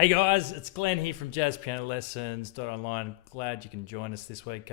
Hey guys, it's Glenn here from jazzpianolessons.online. Glad you can join us this week.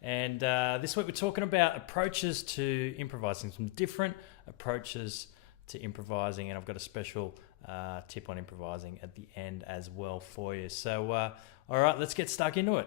This week we're talking about approaches to improvising, some different approaches to improvising, and I've got a special tip on improvising at the end as well for you. So, all right, let's get stuck into it.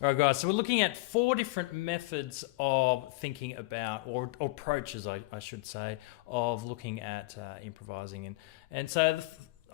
All right, guys, so we're looking at 4 different methods of thinking about, or approaches, I should say, of looking at improvising. And so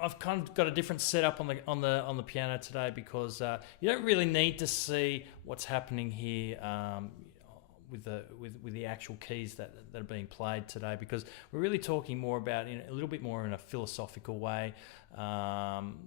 I've kind of got a different setup on the piano today because you don't really need to see what's happening here with the actual keys that are being played today, because we're really talking more about a little bit more in a philosophical way,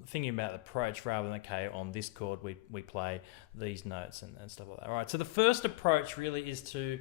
thinking about the approach rather than, okay, on this chord we play these notes and stuff like that. All right, so the first approach really is to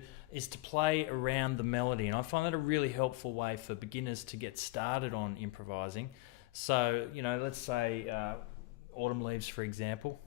play around the melody, and I find that a really helpful way for beginners to get started on improvising. So, let's say Autumn Leaves, for example.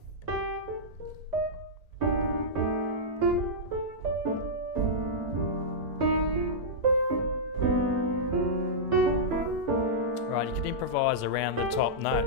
Right, you can improvise around the top note.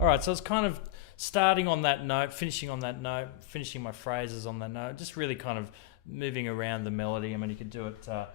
All right, so it's kind of starting on that note, finishing on that note, finishing my phrases on that note, just really kind of moving around the melody. I mean, you could do it a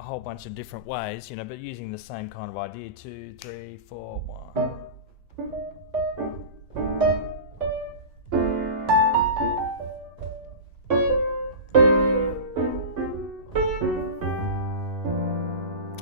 whole bunch of different ways, but using the same kind of idea. 2, 3, 4, 1.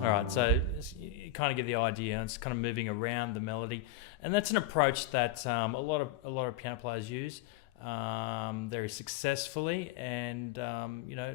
All right, so you kind of get the idea, and it's kind of moving around the melody, and that's an approach that a lot of piano players use very successfully. And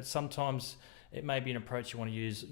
sometimes it may be an approach you want to use.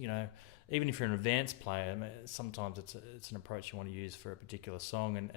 Even if you're an advanced player, sometimes it's an approach you want to use for a particular song, and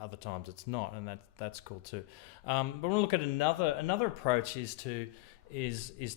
other times it's not, and that's cool too. But we'll look at another approach is to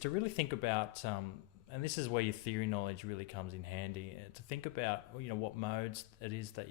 really think about. And this is where your theory knowledge really comes in handy, to think about what modes it is that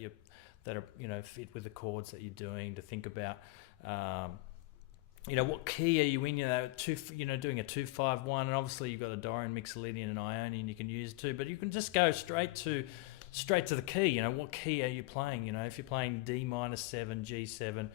are fit with the chords that you're doing. To think about what key are you in? Doing a 2-5-1, and obviously you've got a Dorian, Mixolydian, and Ionian you can use too. But you can just go straight to the key. What key are you playing? If you're playing D minor 7, G7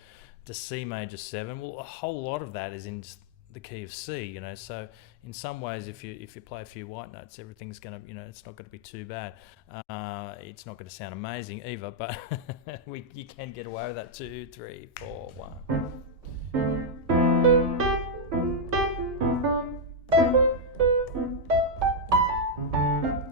to C major 7, well, a whole lot of that is in the key of C. So in some ways, if you play a few white notes, everything's gonna, it's not going to be too bad. It's not going to sound amazing either, but you can get away with that. 2, 3, 4, 1.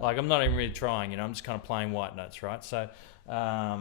Like, I'm not even really trying, I'm just kind of playing white notes, right? So, I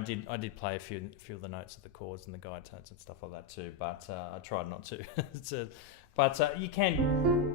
did play a few of the notes of the chords and the guide tones and stuff like that too, but I tried not to. But you can.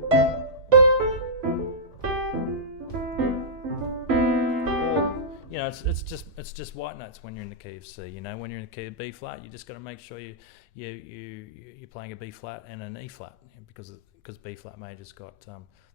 It's just white notes when you're in the key of C. When you're in the key of B flat, you just got to make sure you're playing a B flat and an E flat, because B flat major's got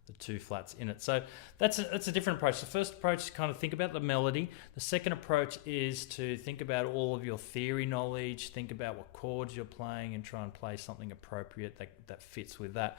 the 2 flats in it. So that's a different approach. The first approach is kind of think about the melody. The second approach is to think about all of your theory knowledge, think about what chords you're playing, and try and play something appropriate that fits with that.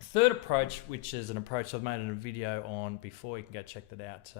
Third approach, which is an approach I've made in a video on before, you can go check that out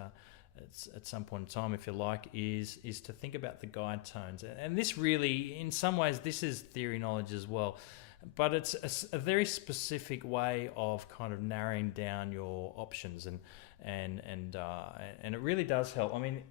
at some point in time if you like, is to think about the guide tones. And this really, in some ways, this is theory knowledge as well. But it's a very specific way of kind of narrowing down your options, and it really does help. I mean,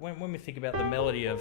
when we think about the melody of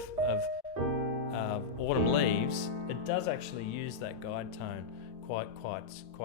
Autumn Leaves, it does actually use that guide tone quite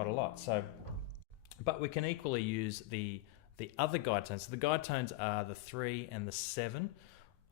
a lot. So, but we can equally use the other guide tones. So the guide tones are the 3 and the 7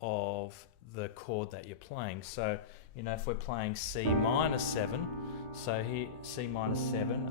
of the chord that you're playing. So, if we're playing C minor 7, so here C minor 7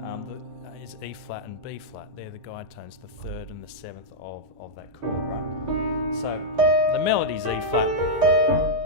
is E flat and B flat. They're the guide tones, the 3rd and the 7th of that chord, right? So the melody's E flat.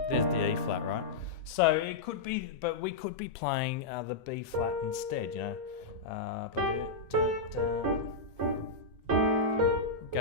There's the E flat, right? So it could be, but we could be playing the B flat instead,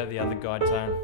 the other guide tone.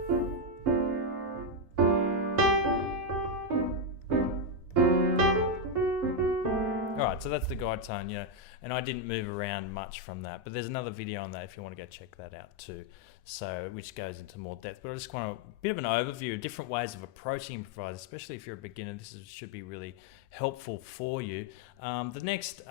Alright, so that's the guide tone, you know, and I didn't move around much from that, but there's another video on that if you want to go check that out too, so which goes into more depth. But I just want a bit of an overview of different ways of approaching improvising, especially if you're a beginner. Should be really helpful for you. The next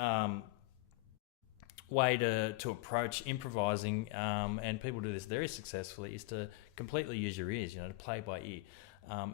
way to approach improvising, and people do this very successfully, is to completely use your ears, you know, to play by ear.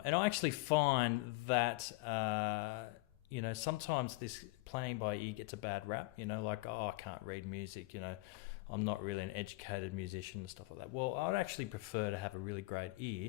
And I actually find that you know, sometimes this playing by ear gets a bad rap, you know, like, oh, I can't read music, you know, I'm not really an educated musician and stuff like that. Well, I'd actually prefer to have a really great ear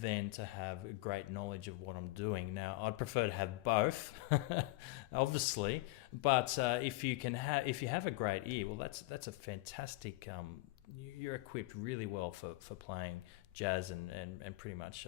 than to have a great knowledge of what I'm doing. Now, I'd prefer to have both, obviously, but if you have a great ear, well, that's a fantastic, you're equipped really well for playing jazz and pretty much,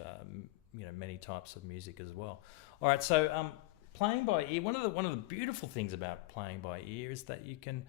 you know, many types of music as well. All right, so playing by ear, one of the beautiful things about playing by ear is that you can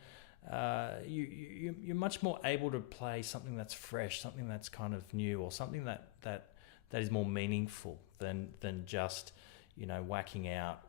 you're much more able to play something that's fresh, something that's kind of new, or something that is more meaningful than just, you know, whacking out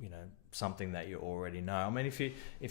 you know, something that you already know. I mean, if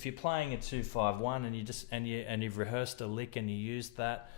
you're playing a 2-5-1 and you've rehearsed a lick and you used that,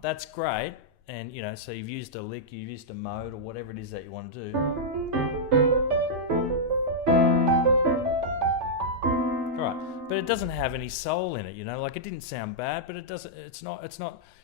that's great. And you know, so you've used a lick, you've used a mode, or whatever it is that you want to do. But it doesn't have any soul in it, you know. Like, it didn't sound bad, but it doesn't. It's not.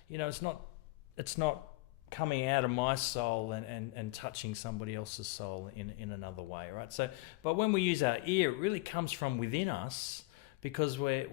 You know, it's not coming out of my soul and touching somebody else's soul in another way, right? So, but when we use our ear, it really comes from within us, because we're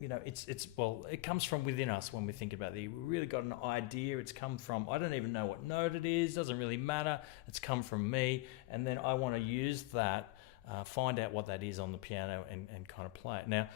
you know, it comes from within us when we think about the ear. We really got an idea. It's come from, I don't even know what note it is. Doesn't really matter. It's come from me, and then I want to use that. Find out what that is on the piano and kind of play it. Now,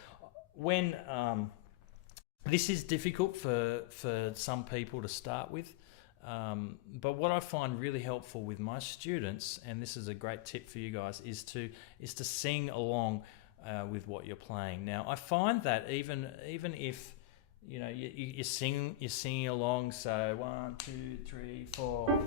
when this is difficult for some people to start with, but what I find really helpful with my students, and this is a great tip for you guys, is to sing along with what you're playing. Now, I find that even if, you know, you're singing along, so 1, 2, 3, 4.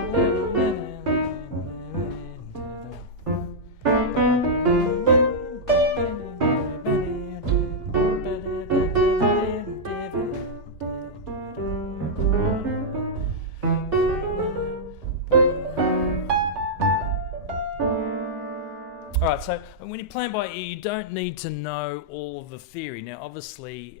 Alright, so when you're playing by ear, you don't need to know all of the theory. Now, obviously,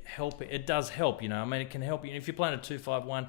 it does help, you know. I mean, it can help you. If you're playing a 2-5-1,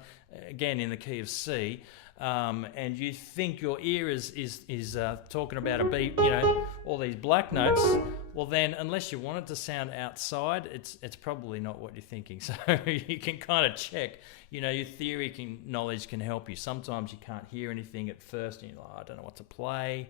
again, in the key of C, and you think your ear is talking about a beat, you know, all these black notes, well then, unless you want it to sound outside, it's probably not what you're thinking. So you can kind of check, you know, your theory knowledge can help you. Sometimes you can't hear anything at first, and you're like, I don't know what to play.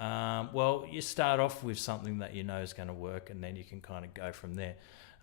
Well, you start off with something that you know is going to work, and then you can kind of go from there.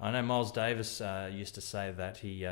I know Miles Davis used to say that he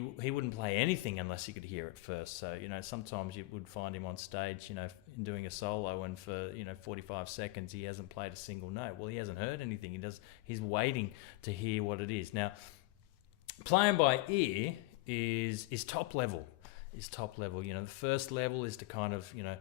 wouldn't play anything unless he could hear it first. So, you know, sometimes you would find him on stage, you know, doing a solo, and for, you know, 45 seconds he hasn't played a single note. Well, he hasn't heard anything. He's waiting to hear what it is. Now, playing by ear is top level. You know, the first level is to kind of, you know,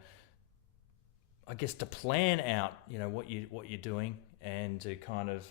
I guess, to plan out, you know, what you're doing, and to kind of,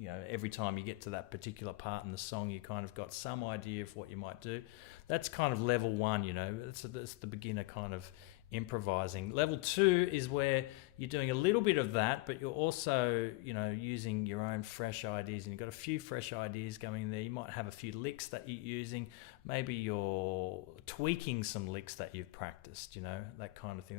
you know, every time you get to that particular part in the song, you kind of got some idea of what you might do. That's kind of level 1, you know. That's the beginner kind of improvising. Level 2 is where you're doing a little bit of that, but you're also, you know, using your own fresh ideas, and you've got a few fresh ideas going in there. You might have a few licks that you're using. Maybe you're tweaking some licks that you've practiced, you know, that kind of thing.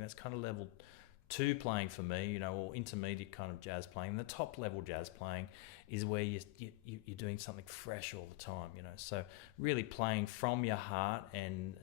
That's kind of level 2 playing for me, you know, or intermediate kind of jazz playing. And the top level jazz playing is where you're doing something fresh all the time, you know. So really playing from your heart and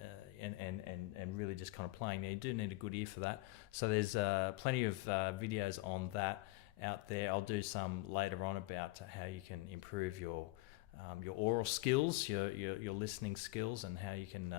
really just kind of playing. Now, you do need a good ear for that. So there's plenty of videos on that out there. I'll do some later on about how you can improve your your oral skills, your listening skills, and how you can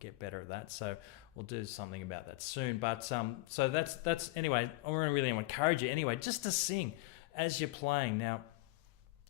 get better at that. So we'll do something about that soon. But so that's anyway. I really want to encourage you anyway, just to sing as you're playing. Now,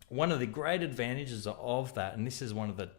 one of the great advantages of that, and this is one of the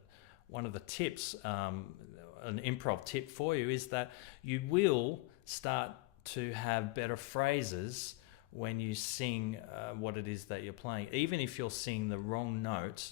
tips, an improv tip for you, is that you will start to have better phrases when you sing what it is that you're playing, even if you're singing the wrong note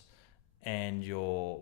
and you're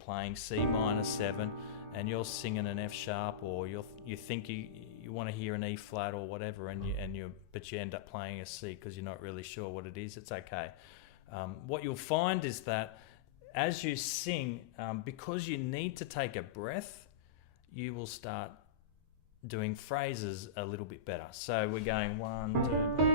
playing C minor 7 and you're singing an F sharp, or you think you want to hear an E flat or whatever, but you end up playing a C because you're not really sure what it is. It's okay. What you'll find is that as you sing, because you need to take a breath, you will start doing phrases a little bit better. So we're going 1, 2.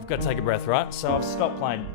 You've got to take a breath, right? So I've stopped playing.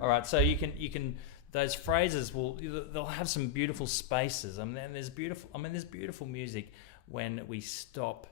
All right, so you can those phrases they'll have some beautiful spaces. And there's beautiful music when we stop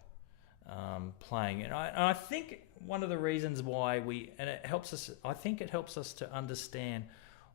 playing. And I think one of the reasons why it helps us to understand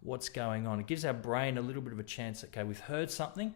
what's going on. It gives our brain a little bit of a chance. Okay, we've heard something,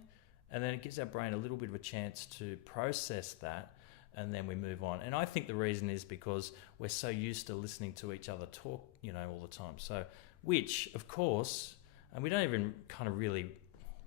and then it gives our brain a little bit of a chance to process that, and then we move on. And I think the reason is because we're so used to listening to each other talk, all the time. So, which of course, and we don't even kind of really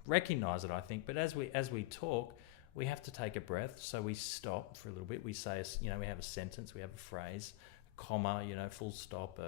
recognize it, I think. But as we talk, we have to take a breath. So we stop for a little bit. We say, we have a sentence, we have a phrase, a comma, full stop,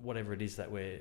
whatever it is that we're,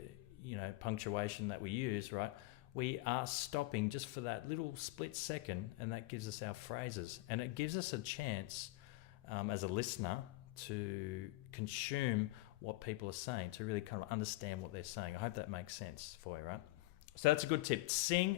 punctuation that we use, right? We are stopping just for that little split second, and that gives us our phrases. And it gives us a chance as a listener to consume what people are saying, to really kind of understand what they're saying. I hope that makes sense for you, right? So that's a good tip. Sing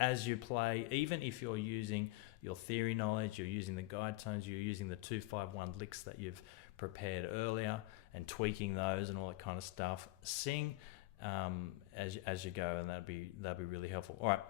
as you play, even if you're using your theory knowledge, you're using the guide tones, you're using the 2-5-1 licks that you've prepared earlier and tweaking those and all that kind of stuff. Sing as you go, and that'd be really helpful. All right,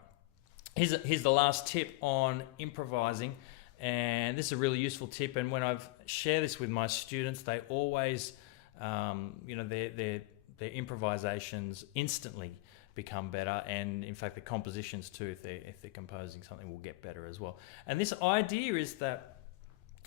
here's the last tip on improvising, and this is a really useful tip. And when I've shared this with my students, they always, their improvisations instantly become better, and in fact the compositions too, if they're composing something, will get better as well. And this idea is that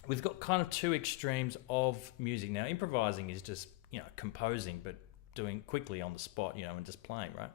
we've got kind of two extremes of music. Now, improvising is just composing, but doing quickly on the spot, and just playing, right?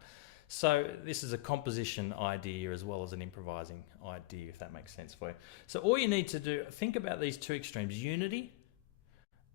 So this is a composition idea as well as an improvising idea, if that makes sense for you. So all you need to do, think about these two extremes: unity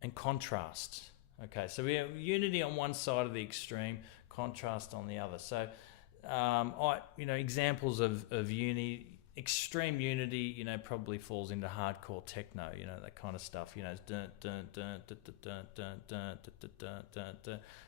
and contrast. Okay, so we have unity on one side of the extreme, contrast on the other. So, examples of unity, extreme unity, probably falls into hardcore techno, that kind of stuff.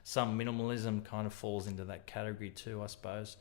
Some minimalism kind of falls into that category too, I suppose.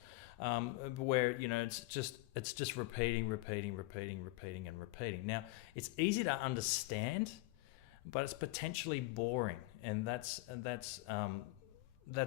Where it's just repeating. Now, it's easy to understand, but it's potentially boring, and that's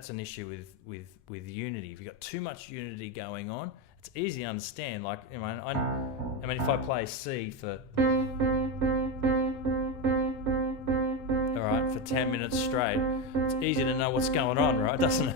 an issue with unity. If you've got too much unity going on, it's easy to understand. Like, if I play C for 10 minutes straight, it's easy to know what's going on, right? Doesn't it?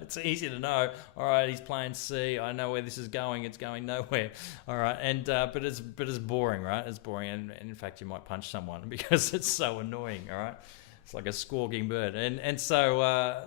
It's easy to know. All right, he's playing C. I know where this is going. It's going nowhere. All right, and but it's boring, right? It's boring, and in fact, you might punch someone because it's so annoying. All right. It's like a squawking bird, and so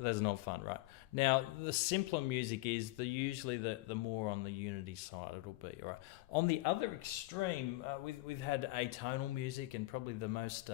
that's not fun, right? Now, the simpler music is usually the more on the unity side it'll be, all right? On the other extreme, we've had atonal music, and probably the most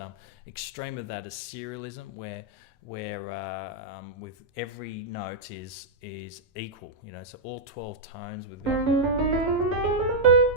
extreme of that is serialism, where with every note is equal, so all 12 tones we've got,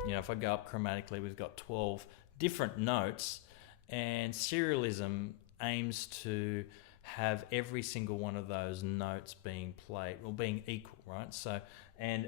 if I go up chromatically, we've got 12 different notes, and serialism aims to have every single one of those notes being played or being equal, right? So, and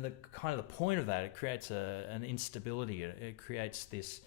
the kind of the point of that, it creates an instability. It creates this,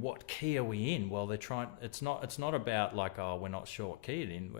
what key are we in? Well, they're trying. It's not about like, oh, we're not sure what key it in.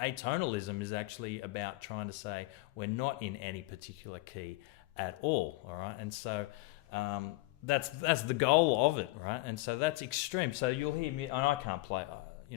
atonalism is actually about trying to say we're not in any particular key at all right? And so that's the goal of it, right? And so that's extreme. So you'll hear me, and I can't play,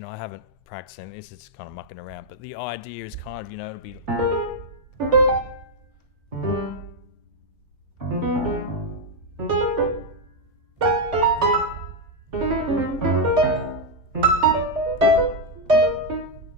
I haven't practiced any this, it's kind of mucking around, but the idea is kind of, it'll be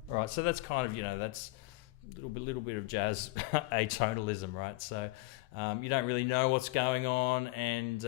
right. So that's kind of, that's a little bit of jazz atonalism, right? So you don't really know what's going on, and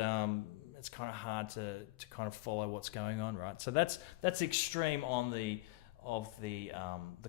it's kind of hard to kind of follow what's going on, right? So that's extreme on the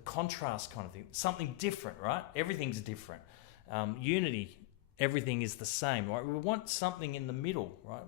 contrast kind of thing. Something different, right? Everything's different. Unity, everything is the same, right? We want something in the middle, right?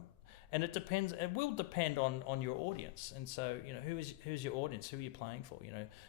And it depends. It will depend on your audience. And so, who's your audience? Who are you playing for?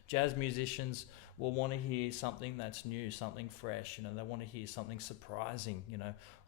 Jazz musicians will want to hear something that's new, something fresh. They want to hear something surprising.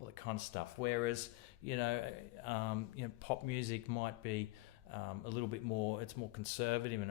All that kind of stuff. Whereas, pop music might be a little bit more. It's more conservative,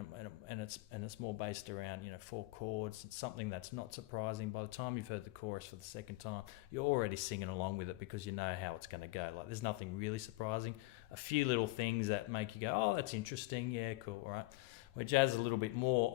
and it's more based around 4 chords. It's something that's not surprising. By the time you've heard the chorus for the second time, you're already singing along with it because you know how it's going to go. Like, there's nothing really surprising. A few little things that make you go, oh, that's interesting. Yeah, cool. All right. Where jazz is a little bit more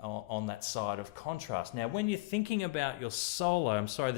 on that side of contrast. Now, when you're thinking about your solo, I'm sorry,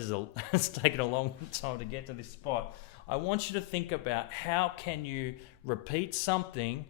it's taken a long time to get to this spot. I want you to think about how can you repeat something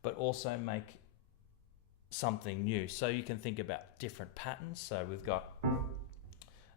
but also make something new. So you can think about different patterns. So we've got,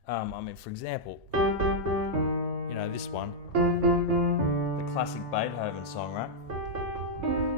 for example, this one, the classic Beethoven song, right?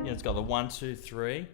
It's got the 1, 2, 3,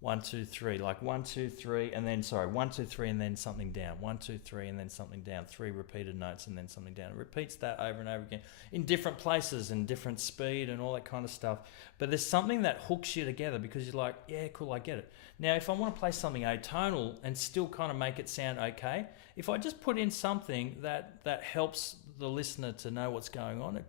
1, 2, 3, like 1, 2, 3, and then 1, 2, 3, and then something down. 1, 2, 3, and then something down. 3 repeated notes and then something down. It repeats that over and over again in different places and different speed and all that kind of stuff. But there's something that hooks you together because you're like, yeah, cool, I get it. Now, if I want to play something atonal and still kind of make it sound okay, if I just put in something that helps the listener to know what's going on, it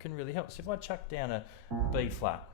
can really help. So if I chuck down a B flat.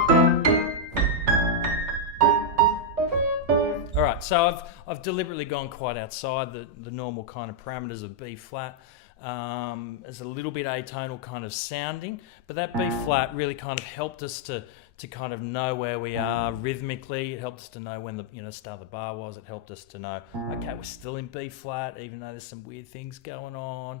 So I've deliberately gone quite outside the normal kind of parameters of B flat. It's a little bit atonal kind of sounding, but that B flat really kind of helped us to kind of know where we are rhythmically. It helped us to know when the start of the bar was. It helped us to know, okay, we're still in B flat, even though there's some weird things going on.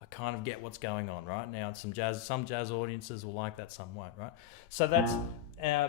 I kind of get what's going on, right? Now, some jazz audiences will like that, some won't, right? So that's,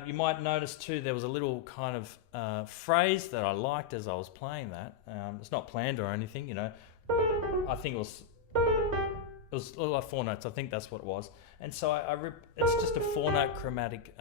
you might notice too, there was a little kind of phrase that I liked as I was playing that. It's not planned or anything, I think it was like 4 notes. I think that's what it was. And so it's just a 4-note chromatic,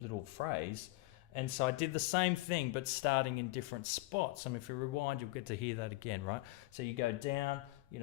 little phrase. And so I did the same thing, but starting in different spots. If you rewind, you'll get to hear that again, right? So you go down,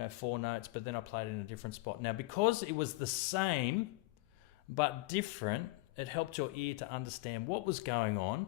4 notes, but then I played it in a different spot. Now, because it was the same but different, it helped your ear to understand what was going on,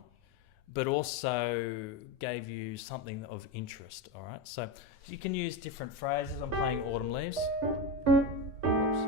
but also gave you something of interest, all right? So you can use different phrases. I'm playing Autumn Leaves. Oops.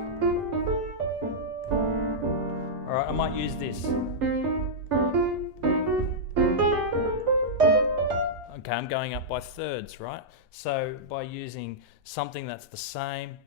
All right, I might use this. Okay, I'm going up by thirds, right? So by using something that's the same,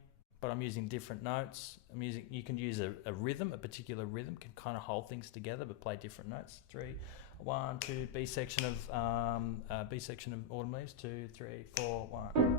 but I'm using different notes. You can use a rhythm, a particular rhythm can kind of hold things together, but play different notes. 3, 1, 2, B section of Autumn Leaves. 2, 3, 4, 1.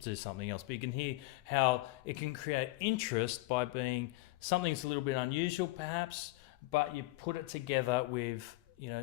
Do something else, but you can hear how it can create interest by being something that's a little bit unusual perhaps, but you put it together with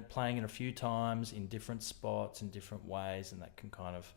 playing it a few times in different spots, in different ways, and that can kind of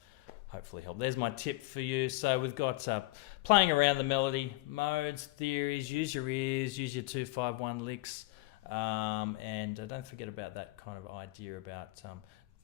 hopefully help. There's my tip for you. So we've got playing around the melody, modes, theories, use your ears, use your 2-5-1 licks, and don't forget about that kind of idea about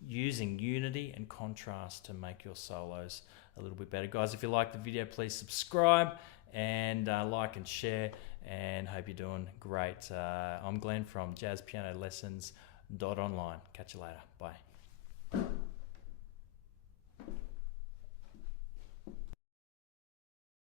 using unity and contrast to make your solos a little bit better. Guys, if you like the video, please subscribe and like and share, and hope you're doing great. I'm Glenn from jazzpianolessons.online. Catch you later. Bye.